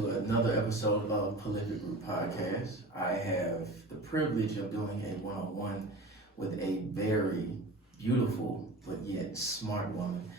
to another episode of Prolific Group Podcast. I have the privilege of doing a one-on-one with a very beautiful but yet smart woman,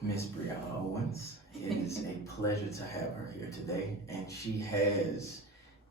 Miss Brianna Owens. It is a pleasure to have her here today, and she has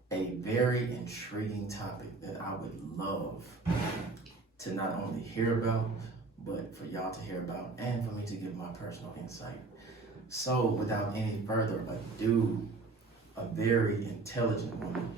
a very intriguing topic that I would love to not only hear about, but for y'all to hear about, and for me to give my personal insight. So, without any further ado, a very intelligent woman,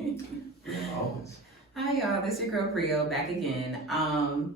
Brianna Owens. Hi y'all, this is your girl Brio back again.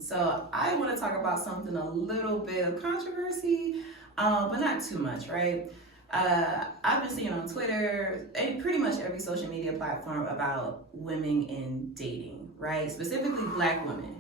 So I want to talk about something a little bit of controversy, but not too much, right? I've been seeing on Twitter and pretty much every social media platform about women in dating, right? Specifically Black women.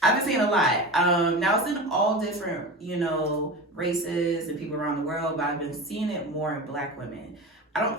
I've been seeing a lot. Now it's in all different, races and people around the world, but I've been seeing it more in Black women.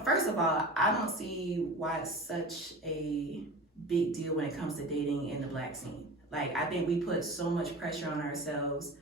First of all, I don't see why it's such a big deal when it comes to dating in the Black scene. Like, I think we put so much pressure on ourselves,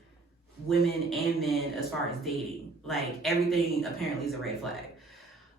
women and men, as far as dating. Like, everything apparently is a red flag.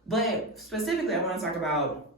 But specifically, I want to talk about,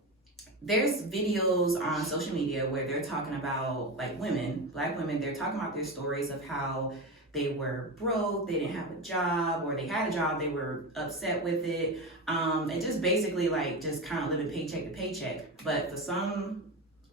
there's videos on social media where they're talking about, like, women, Black women, they're talking about their stories of how they were broke, they didn't have a job, or they had a job, they were upset with it, and just basically, like, just kind of living paycheck to paycheck. But for some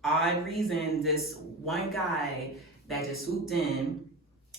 odd reason, this one guy that just swooped in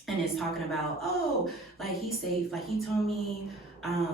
and is talking about, oh, like, he's safe, like, he told me,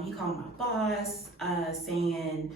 he called my boss, saying,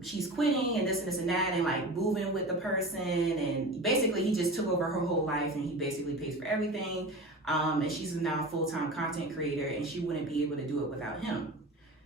she's quitting and this and that, and like moving with the person, and basically he just took over her whole life and he basically pays for everything, and she's now a full-time content creator and she wouldn't be able to do it without him.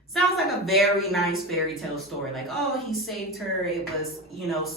Sounds like a very nice fairy tale story, like, oh, he saved her, it was,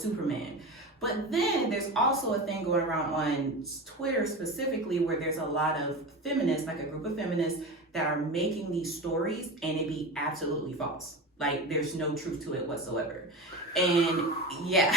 Superman. But then there's also a thing going around on Twitter specifically where there's a lot of feminists, like a group of feminists, that are making these stories and it be absolutely false. Like, there's no truth to it whatsoever. And yeah,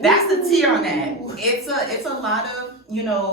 that's the tea on that. It's a lot of,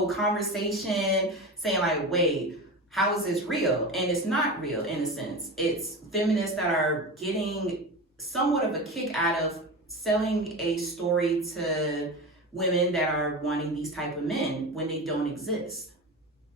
conversation saying like, wait, how is this real? And it's not real in a sense. It's feminists that are getting somewhat of a kick out of selling a story to women that are wanting these type of men when they don't exist.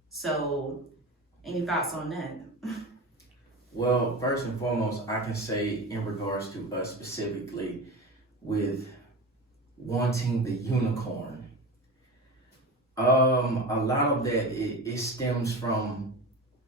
So, any thoughts on that? Well, first and foremost, I can say in regards to us specifically with wanting the unicorn, a lot of that, it stems from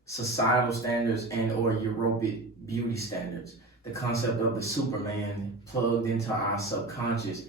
societal standards and or European beauty standards. The concept of the Superman plugged into our subconscious,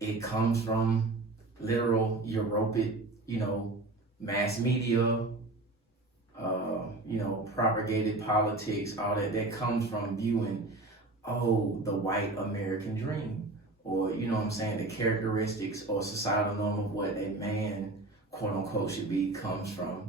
it comes from literal European, mass media, propagated politics, all that comes from viewing, the white American dream, or, the characteristics or societal norm of what a man, quote unquote, should be comes from,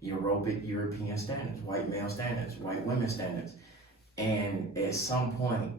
European standards, white male standards, white women standards. And at some point,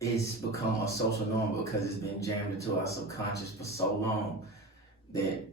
it's become a social norm because it's been jammed into our subconscious for so long that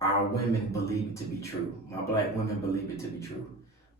our women believe it to be true. My Black women believe it to be true,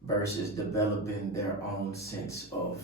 versus developing their own sense of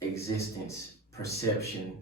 existence, perception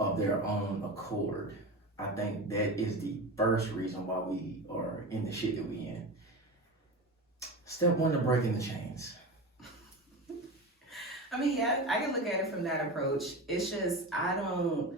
of their own accord. I think that is the first reason why we are in the shit that we in. Step one to breaking the chains. I mean, yeah, I can look at it from that approach. It's just, I don't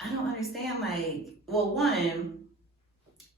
understand, like, well, one,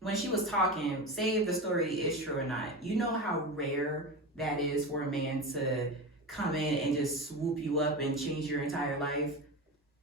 when she was talking, say if the story is true or not, you know how rare that is for a man to come in and just swoop you up and change your entire life.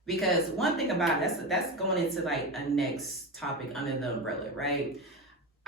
Because one thing about it, that's going into like a next topic under the umbrella, right?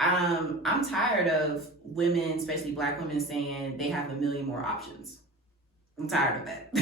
I'm tired of women, especially Black women, saying they have a million more options. I'm tired of that.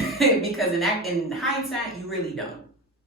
Because in hindsight, you really don't.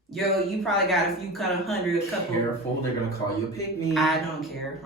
You probably got a few, a couple. Careful, they're gonna call you a pick-me. I don't care.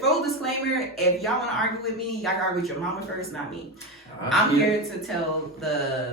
Full disclaimer, if y'all wanna argue with me, y'all can argue with your mama first, not me. I'm here to tell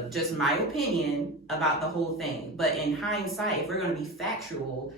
just my opinion about the whole thing. But in hindsight, if we're gonna be factual,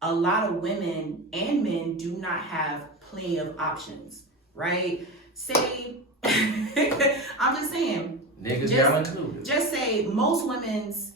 a lot of women and men do not have plenty of options, right? Say I'm just saying. Niggas y'all included. Just say most women's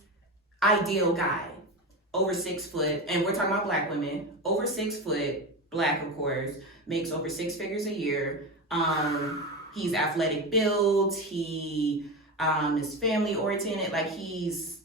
ideal guy, over 6 foot, and we're talking about black women, over 6 foot, black of course, makes over 6 figures a year. He's athletic build. He is family oriented. Like he's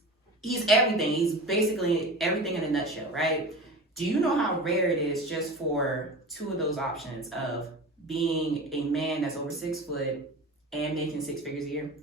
everything. He's basically everything in a nutshell, right? Do you know how rare it is just for 2 of those options of being a man that's over 6 foot and making 6 figures a year?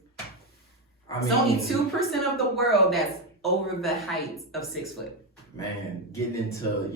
I mean, it's only 2% of the world that's over the height of 6 foot. Man, getting into,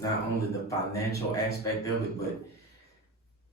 not only the financial aspect of it, but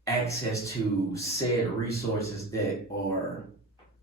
access to said resources that are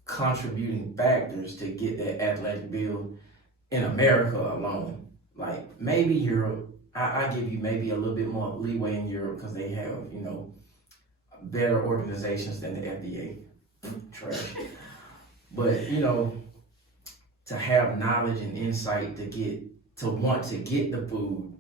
contributing factors to get that athletic build in America alone. Like maybe Europe, I give you maybe a little bit more leeway in Europe because they have, better organizations than the FDA. Trash. But, to have knowledge and insight to want to get the food,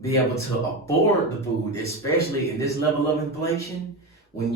be able to afford the food, especially in this level of inflation, when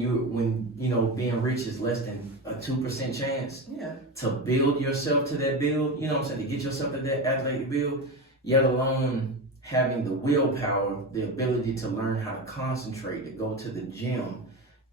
being rich is less than a 2% chance to build yourself to that build, to get yourself to that athletic build, yet alone having the willpower, the ability to learn how to concentrate, to go to the gym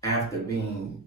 after getting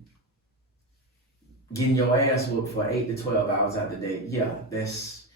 your ass whooped for 8 to 12 hours out the day. Yeah, that's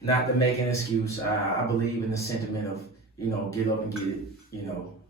not to make an excuse. I believe in the sentiment of, get up and get it,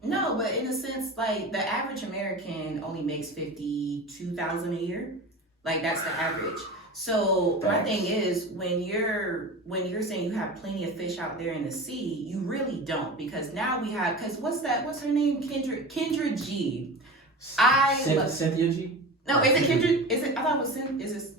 No, but in a sense, like the average American only makes $52,000 a year. Like that's the average. So my thing is when you're saying you have plenty of fish out there in the sea, you really don't, because now we have, because what's her name? Kendra G. Cynthia G? No, is it Kendra? Is it? I thought it was is this?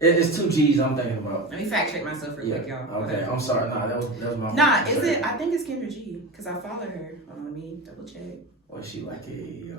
It's 2 G's I'm thinking about. Let me fact check myself real quick, y'all. Okay, I'm sorry. Nah, that was my. Nah, is it? I think it's Kendra G because I follow her. Let me double check. Was she like a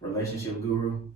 relationship guru?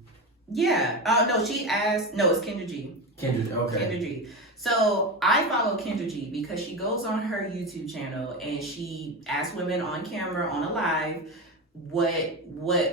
Yeah. No, she asked. No, it's Kendra G. Okay. Kendra G. So I follow Kendra G because she goes on her YouTube channel and she asks women on camera on a live what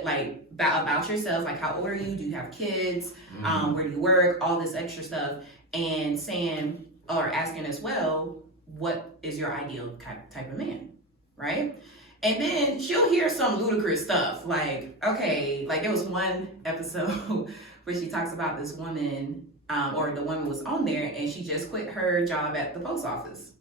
like about yourself, like how old are you, do you have kids, where do you work, all this extra stuff, and saying or asking as well, what is your ideal type of man, right? And then she'll hear some ludicrous stuff like, okay, like there was one episode where she talks about this woman, or the woman was on there and she just quit her job at the post office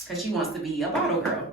because she wants to be a bottle girl.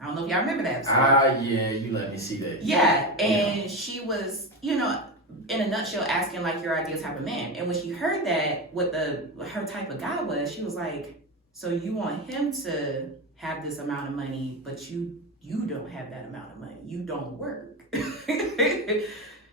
I don't know if y'all remember that episode. Yeah, you let me see that. Yeah, and she was, in a nutshell, asking like your ideal type of man. And when she heard that, what her type of guy was, she was like, so you want him to have this amount of money, but you don't have that amount of money. You don't work.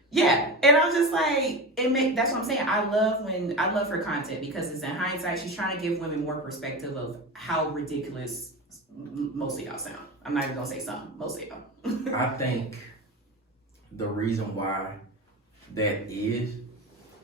Yeah, and I'm just like, that's what I'm saying. I love her content because it's in hindsight. She's trying to give women more perspective of how ridiculous most of y'all sound. I'm not even gonna say some, most of y'all. I think the reason why that is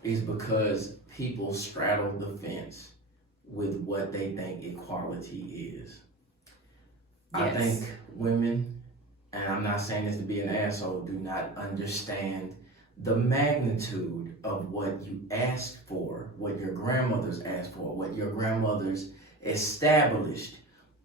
because people straddle the fence with what they think equality is. Yes. I think women, and I'm not saying this to be an asshole, do not understand the magnitude of what you asked for, what your grandmothers asked for, what your grandmothers established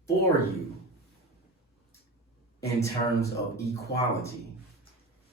for you in terms of equality.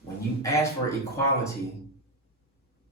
When you ask for equality,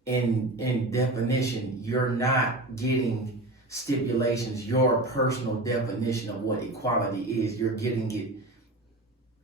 in definition, you're not getting stipulations, your personal definition of what equality is. You're getting it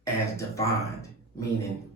as defined, meaning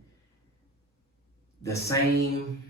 the same,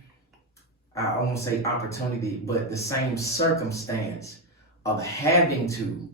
I won't say opportunity, but the same circumstance of having to,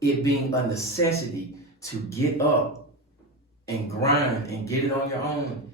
it being a necessity to get up and grind and get it on your own.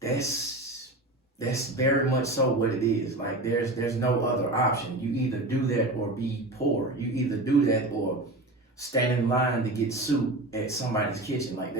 That's very much so what it is. Like there's no other option. You either do that or be poor. You either do that or stand in line to get soup at somebody's kitchen. Like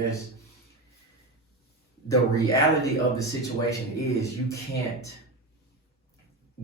the reality of the situation is you can't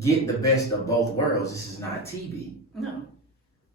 get the best of both worlds. This is not TV. No.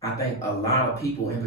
I think a lot of people, and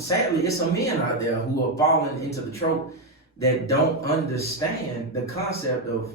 sadly, it's some men out there who are falling into the trope that don't understand the concept of,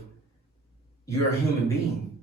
you're a human being.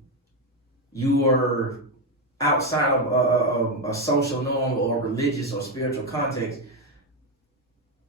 You are outside of a social norm or religious or spiritual context.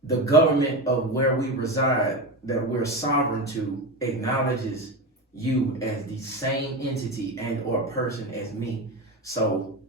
The government of where we reside, that we're sovereign to, acknowledges you as the same entity and or person as me. So,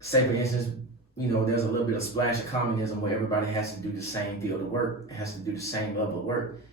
say for instance, there's a little bit of splash of communism where everybody has to do the same field of work, has to do the same level of work.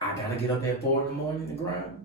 I gotta get up at 4 in the morning to grind.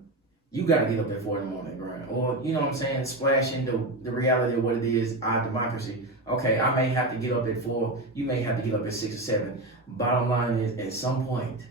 You gotta get up at 4 in the morning to grind. Or, you know what I'm saying, splash into the reality of what it is, our democracy. Okay, I may have to get up at 4, you may have to get up at 6 or 7. Bottom line is, at some point,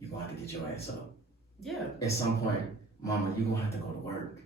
you're gonna have to get your ass up. Yeah. At some point, mama, you're gonna have to go to work.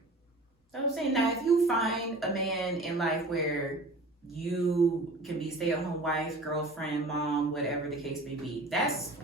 I'm saying, now if you find a man in life where you can be stay-at-home wife, girlfriend, mom, whatever the case may be, that's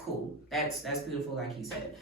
cool. That's beautiful, like you said.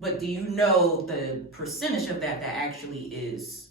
But do you know the percentage of that actually is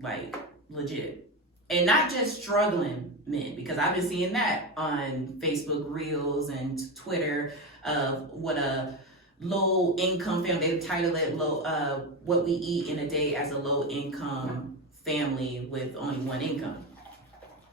like legit? And not just struggling men, because I've been seeing that on Facebook Reels and Twitter of what a low income family, they title it what we eat in a day as a low income family with only one income.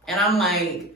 And I'm like,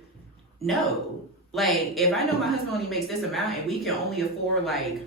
no. Like, if I know my husband only makes this amount and we can only afford like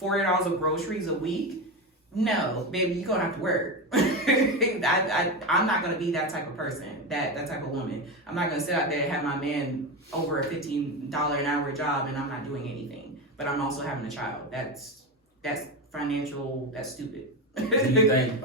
$40 of groceries a week, no, baby, you're gonna have to work. I'm not gonna be that type of person, that type of woman. I'm not gonna sit out there and have my man over a $15 an hour job and I'm not doing anything, but I'm also having a child. That's financial, that's stupid. Do you think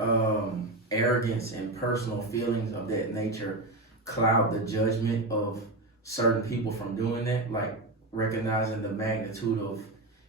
arrogance and personal feelings of that nature cloud the judgment of certain people from doing that? Like recognizing the magnitude of,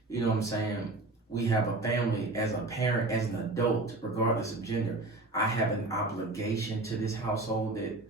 you know what I'm saying, we have a family, as a parent, as an adult, regardless of gender, I have an obligation to this household that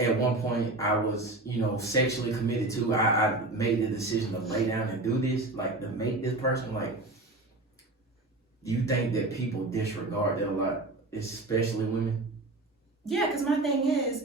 at one point I was, sexually committed to. I made the decision to lay down and do this, like to make this person, like, do you think that people disregard that a lot, especially women? Yeah, because my thing is,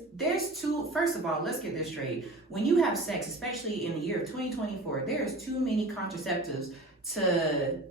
first of all, let's get this straight. When you have sex, especially in the year of 2024, there's too many contraceptives to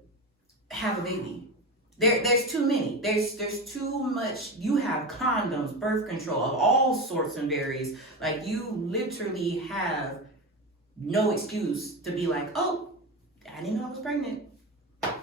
have a baby. There's too many. There's too much. You have condoms, birth control of all sorts and varies. Like, you literally have no excuse to be like, oh, I didn't know I was pregnant.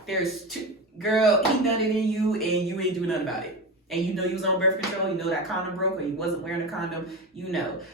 There's girl, he done it in you and you ain't doing nothing about it. And you know you was on birth control, you know that condom broke or you wasn't wearing a condom,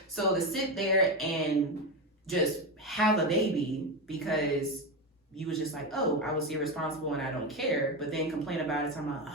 So to sit there and just have a baby because you was just like, oh, I was irresponsible and I don't care, but then complain about it, talking about,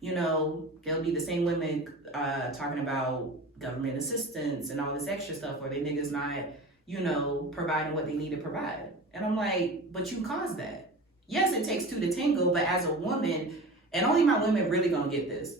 they'll be the same women talking about government assistance and all this extra stuff where they niggas not, providing what they need to provide. And I'm like, but you caused that. Yes, it takes two to tango, but as a woman, and only my women really gonna get this,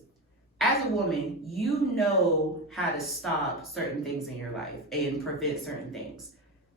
as a woman, you know how to stop certain things in your life and prevent certain things.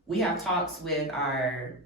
We have talks with our,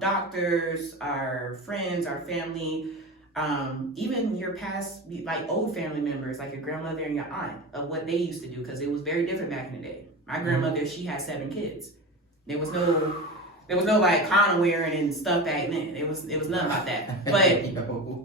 doctors, our friends, our family, even your past, like old family members, like your grandmother and your aunt, of what they used to do, because it was very different back in the day. My grandmother, she had 7 kids. There was no like condom wearing and stuff back then. It was nothing about that. But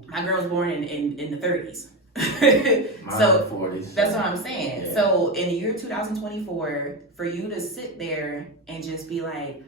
my girl was born in the 30s. So 40s. That's what I'm saying. Yeah. So in the year 2024, for you to sit there and just be like,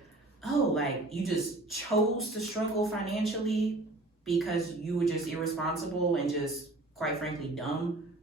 oh, like you just chose to struggle financially because you were just irresponsible and just, quite frankly, dumb.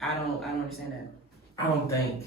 I don't understand that. I don't think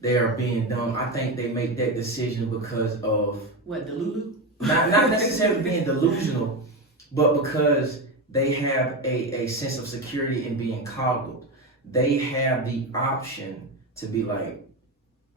they are being dumb. I think they make that decision because of what, Delulu? Not necessarily being delusional, but because they have a sense of security in being coddled. They have the option to be like,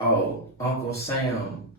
oh, Uncle Sam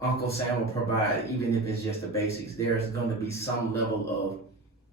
will provide, even if it's just the basics. There's going to be some level of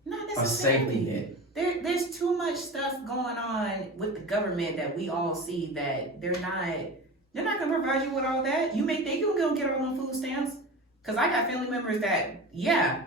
Not a safety necessarily. net. There's too much stuff going on with the government that we all see that they're not gonna provide you with all that. You may think you'll go get all them food stamps. Cause I got family members that,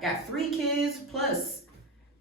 got 3 kids plus.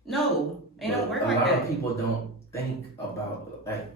No, it don't work like that. A lot of people don't think about, like,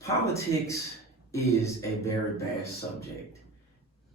politics is a very vast subject.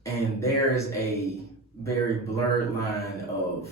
And there is a very blurred line of,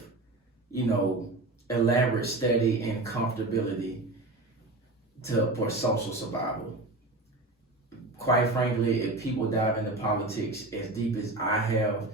elaborate study in comfortability for social survival. Quite frankly, if people dive into politics as deep as I have,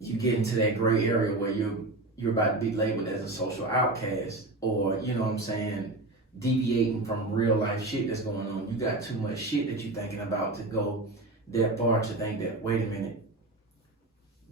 you get into that gray area where you're about to be labeled as a social outcast, or you know what I'm saying, deviating from real life shit that's going on. You got too much shit that you're thinking about to go that far to think that, wait a minute,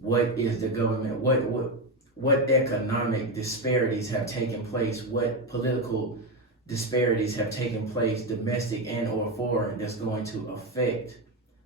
what is the government, what economic disparities have taken place, what political disparities have taken place, domestic and or foreign, that's going to affect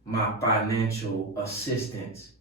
my financial assistance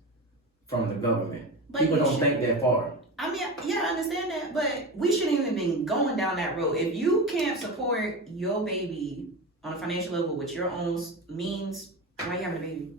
from the government. But people don't think that far. I mean, yeah, I understand that, but we shouldn't even be going down that road. If you can't support your baby on a financial level with your own means, why are you having a baby?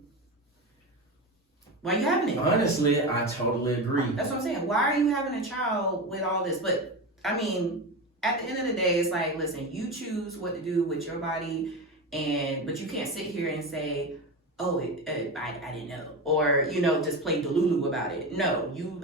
Why are you having it? Honestly, I totally agree. That's what I'm saying. Why are you having a child with all this? But I mean, at the end of the day, it's like, listen, you choose what to do with your body, but you can't sit here and say, oh, I didn't know, or just play delulu about it. No, you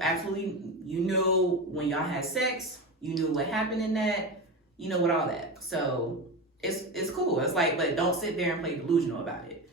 knew when y'all had sex, you knew what happened in that, what all that. So it's cool. It's like, but don't sit there and play delusional about it.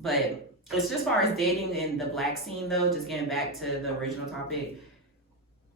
But it's just far as dating in the Black scene, though. Just getting back to the original topic,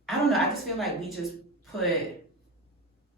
I don't know. I just feel like we just put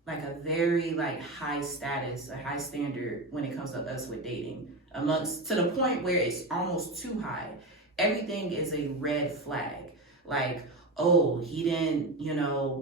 like a very high status, a high standard when it comes to us with dating, to the point where it's almost too high. Everything is a red flag. Like, oh, he didn't,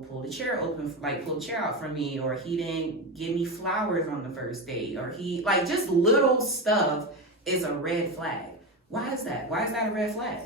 pull the chair out for me, or he didn't give me flowers on the first date, or he, just little stuff is a red flag. Why is that? Why is that a red flag?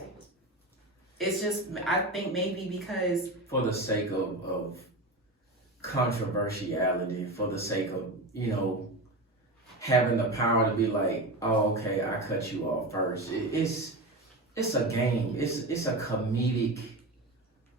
It's just, I think maybe because... For the sake of controversiality, for the sake of, having the power to be like, oh, okay, I cut you off first. It's a game. It's a comedic,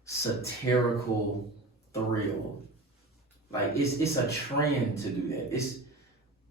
satirical thrill. It's a trend to do that. It's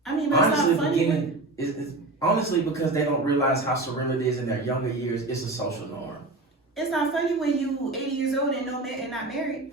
honestly, not funny. It's honestly because they don't realize how surreal it is in their younger years. It's a social norm. It's not funny when you 80 years old and not married.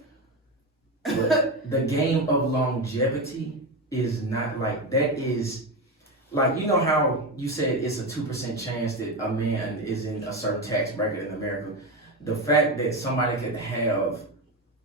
But the game of longevity is not like that. Is like, how you said it's a 2% chance that a man is in a certain tax bracket in America. The fact that somebody could have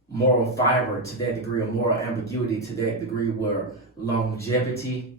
moral fiber to that degree, or moral ambiguity to that degree, where longevity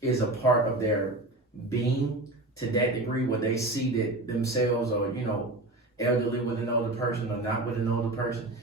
is a part of their being to that degree, where they see that themselves are, elderly with an older person or not with an older person,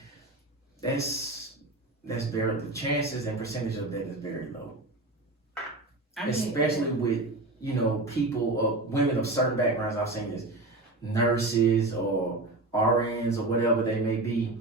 that's very, the chances and percentage of that is very low. Especially with, people, women of certain backgrounds. I've seen this, nurses or RNs or whatever they may be,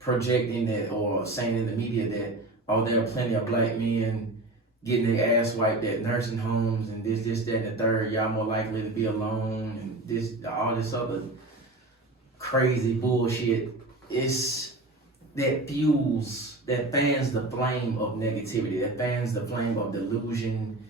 projecting that or saying in the media that, oh, there are plenty of black men getting their ass wiped at nursing homes and this, that, and the third. Y'all more likely to be alone, and this, all this other crazy bullshit. It's that fans the flame of negativity, that fans the flame of delusion,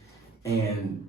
and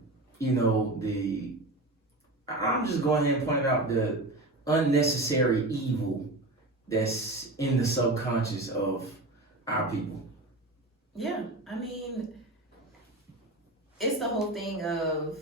I'm just going ahead and point out the unnecessary evil that's in the subconscious of our people. Yeah, it's the whole thing of,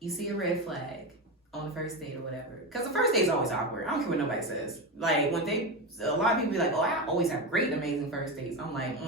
you see a red flag on the first date or whatever. Because the first date is always awkward. I don't care what nobody says. Like, a lot of people be like, oh, I always have great, amazing first dates. I'm like,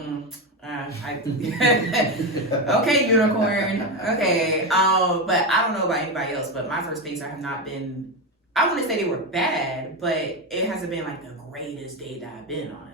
okay, unicorn. Okay. But I don't know about anybody else, but my first dates have not been, I wouldn't say they were bad, but it hasn't been the greatest date that I've been on.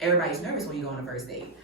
Everybody's nervous when you go on a first date.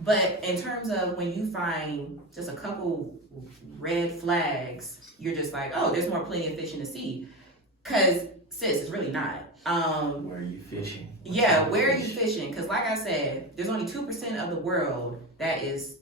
But in terms of when you find just a couple red flags, you're just like, oh, there's plenty of fish in the sea. Because, sis, it's really not. Where are you fishing? Yeah, where are you fishing? Because like I said, there's only 2% of the world that is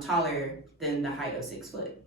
taller than the height of 6 foot.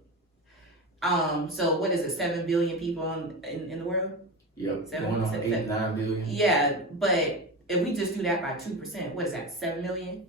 So what is it, 7 billion people in the world? Yep, going on 8, 9 billion. Yeah, but if we just do that by 2%, what is that, 7 million?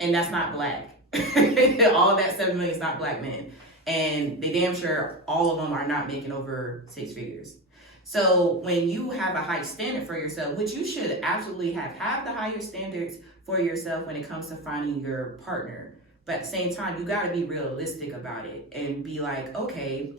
And that's not black. All that 7 million is not black men. And they damn sure all of them are not making over 6 figures. So when you have a high standard for yourself, which you should absolutely have the higher standards for yourself when it comes to finding your partner. But at the same time, you got to be realistic about it and be like, okay,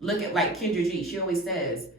look at like Kendra G. She always says,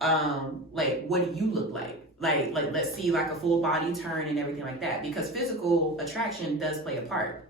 like, what do you look like? Like let's see like a full body turn and everything like that, because physical attraction does play a part.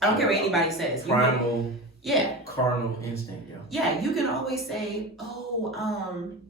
I don't care what anybody says. Primal. Yeah. Carnal instinct, yeah. Yeah, you can always say, oh,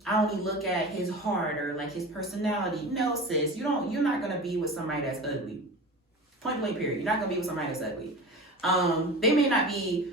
I only look at his heart or like his personality. No, sis, you're not gonna be with somebody that's ugly. Point blank period. You're not gonna be with somebody that's ugly. They may not be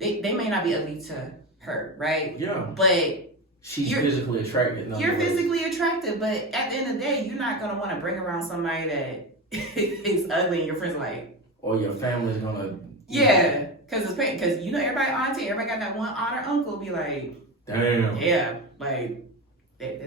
ugly to her, right? Yeah. But she's physically attracted. You're physically attractive, but at the end of the day, you're not gonna want to bring around somebody that is ugly and your friends are like, or your family's gonna. Yeah. Because everybody auntie, everybody got that one aunt or uncle be like, damn. Yeah, like.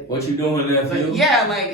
What you doing there, Phil? Yeah, like,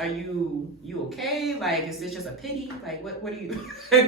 are you okay? Like, is this just a pity? Like, what are you,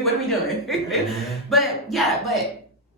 what are we doing? Mm-hmm. But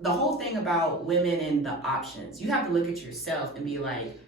the whole thing about women and the options, you have to look at yourself and be like,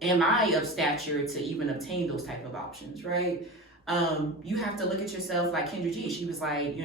am I of stature to even obtain those type of options, right? You have to look at yourself like Kendra G. She was like,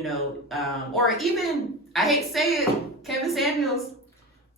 or even, I hate to say it, Kevin Samuels.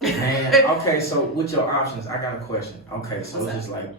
Man, okay, so with your options, I got a question. Okay, so it's just like,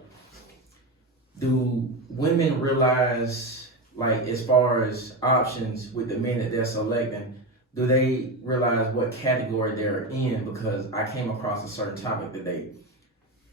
do women realize, like, as far as options with the men that they're selecting, do they realize what category they're in? Because I came across a certain topic today,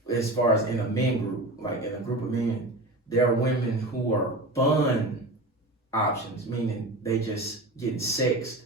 as far as in a men group, like in a group of men, there are women who are fun options, meaning they just get sexed.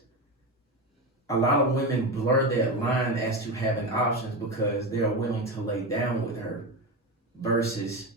A lot of women blur that line as to having options because they're willing to lay down with her versus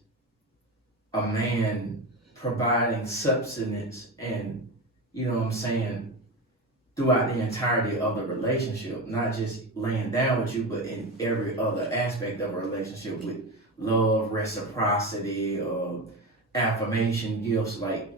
a man providing substance and, throughout the entirety of the relationship, not just laying down with you, but in every other aspect of a relationship with love, reciprocity, affirmation, gifts. Like,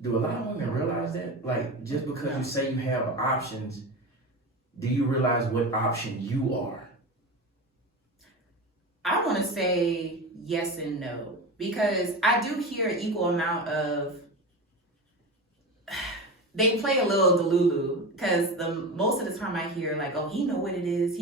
do a lot of women realize that? Like, just because you say you have options, do you realize what option you are? I want to say yes and no, because I do hear an equal amount of, they play a little delulu, because most of the time I hear like, oh, he know what it is.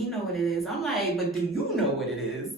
I'm like, but do you know what it is?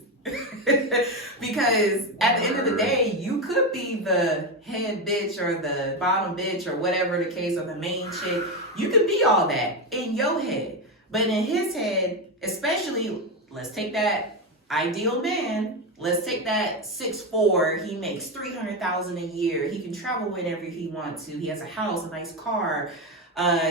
Because at the end of the day, you could be the head bitch or the bottom bitch or whatever the case, or the main chick. You could be all that in your head. But in his head, especially, let's take that ideal man. Let's take that 6'4", he makes $300,000 a year. He can travel whenever he wants to. He has a house, a nice car.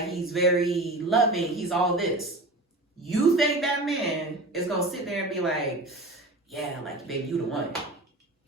He's very loving. He's all this. You think that man is going to sit there and be like, yeah, like, baby, you the one.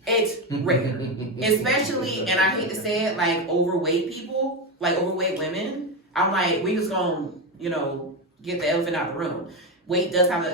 It's rare. Especially, and I hate to say it, like overweight people, like overweight women. I'm like, we just going to, get the elephant out of the room. Weight does have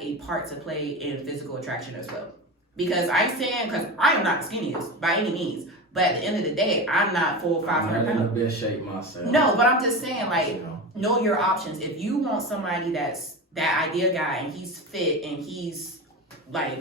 a part to play in physical attraction as well. Because I'm saying, because I am not the skinniest by any means, but at the end of the day, I'm not full 500 pounds. I'm in the best shape myself. No, but I'm just saying, like, know your options. If you want somebody that's that ideal guy and he's fit and he's like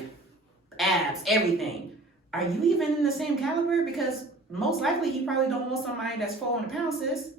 abs, everything, are you even in the same caliber? Because most likely he probably don't want somebody that's 400 pounds, sis.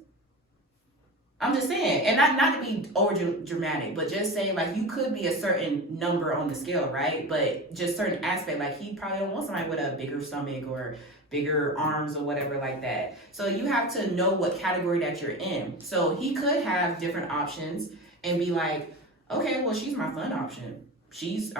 I'm just saying, and not to be over dramatic, but just saying, like, you could be a certain number on the scale, right? But just certain aspect, like, he probably don't want somebody with a bigger stomach or bigger arms or whatever like that. So you have to know what category that you're in. So he could have different options and be like, okay, well, she's my fun option. She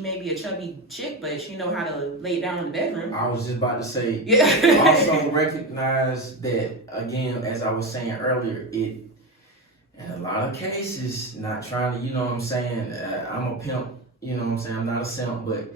may be a chubby chick, but she know how to lay down in the bedroom. I was just about to say, yeah. Also recognize that, again, as I was saying earlier, in a lot of cases, not trying to, I'm a pimp, I'm not a simp, but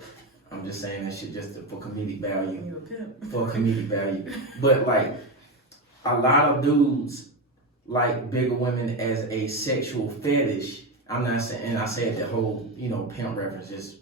I'm just saying that shit just for comedic value. You're a pimp. For comedic value. But, like, a lot of dudes like bigger women as a sexual fetish. I'm not saying, and I said the whole, pimp reference just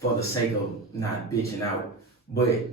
for the sake of not bitching out. But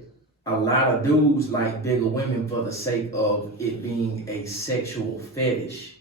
a lot of dudes like bigger women for the sake of it being a sexual fetish.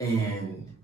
And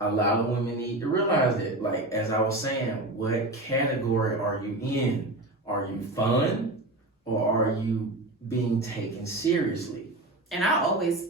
a lot of women need to realize that. Like, as I was saying, what category are you in? Are you fun or are you being taken seriously? And I always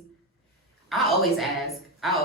ask. I'm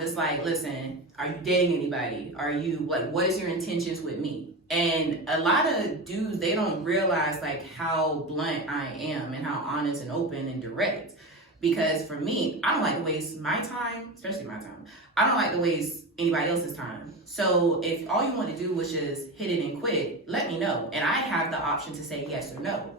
just like, listen, are you dating anybody? Are you what is your intentions with me? And a lot of dudes, they don't realize like how blunt I am and how honest and open and direct. Because for me, I don't like to waste my time, especially my time. I don't like to waste anybody else's time. So if all you want to do was just hit it and quit, let me know. And I have the option to say yes or no.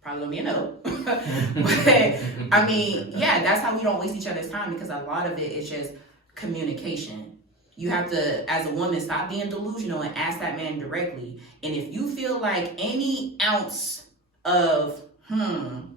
Probably gonna be a no. But I mean, yeah, that's how we don't waste each other's time, because a lot of it is just communication. You have to, as a woman, stop being delusional and ask that man directly. And if you feel like any ounce of,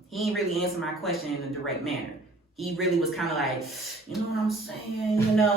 he ain't really answered my question in a direct manner. He really was kind of like, you know what I'm saying? Yeah,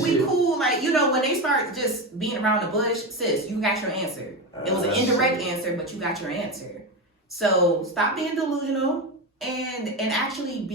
we cool. Like, when they start just being around the bush, sis, you got your answer. It was an indirect answer, but you got your answer. So stop being delusional and actually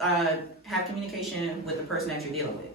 have communication with the person that you're dealing with.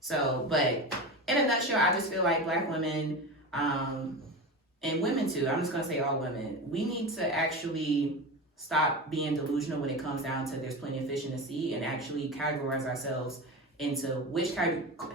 So, but in a nutshell, I just feel like Black women, and women too, I'm just gonna say all women, we need to actually stop being delusional when it comes down to there's plenty of fish in the sea, and actually categorize ourselves into which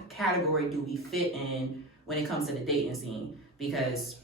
category do we fit in when it comes to the dating scene. Because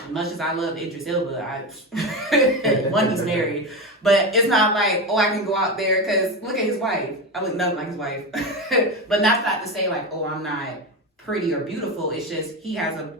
as much as I love Idris Elba, one, he's married, but it's not like, I can go out there, because look at his wife. I look nothing like his wife. But that's not to say like, I'm not pretty or beautiful. It's just he has a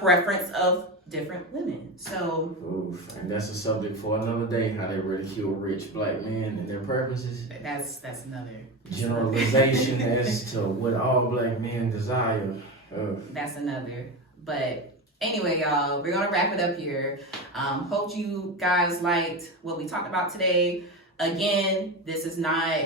preference of different women. So, oof, and that's a subject for another day. How they ridicule rich Black men and their preferences. That's another generalization as to what all Black men desire. That's another. But anyway, y'all, we're gonna wrap it up here. Hope you guys liked what we talked about today. Again, this is not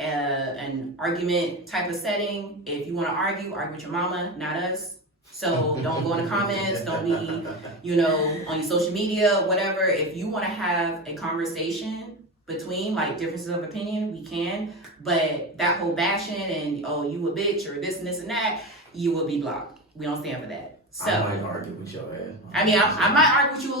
an argument type of setting. If you want to argue with your mama, not us. So don't go in the comments, don't be, on your social media, whatever. If you want to have a conversation between like differences of opinion, we can. But that whole bashing and, you a bitch or this and this and that, you will be blocked. We don't stand for that. So I might argue with your ass. I mean, I might argue with you a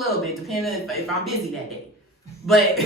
little bit, depending if I'm busy that day. But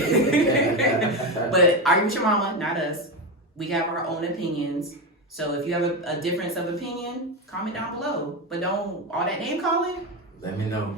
but argue with your mama, not us. We have our own opinions. So if you have a difference of opinion, comment down below. But don't, all that name calling. Let me know.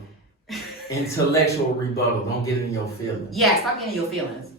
Intellectual rebuttal. Don't get in your feelings. Yeah, stop getting in your feelings.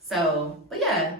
So, but yeah,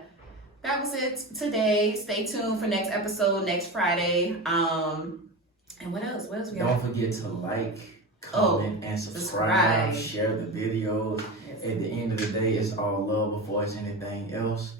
that was it today. Stay tuned for next episode next Friday. And what else? We got? Don't forget to like, comment, and subscribe. Share the videos. Yes. At the end of the day, it's all love before it's anything else.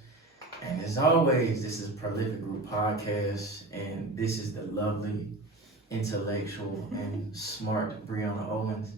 And as always, this is Prolific Group Podcast, and this is the lovely, intellectual, and smart Brianna Owens.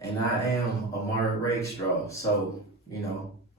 And I am Amari Rakestraw. So,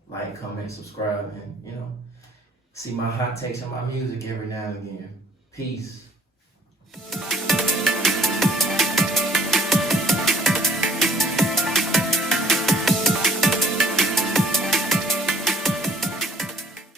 like, comment, subscribe, and, see my hot takes on my music every now and again. Peace.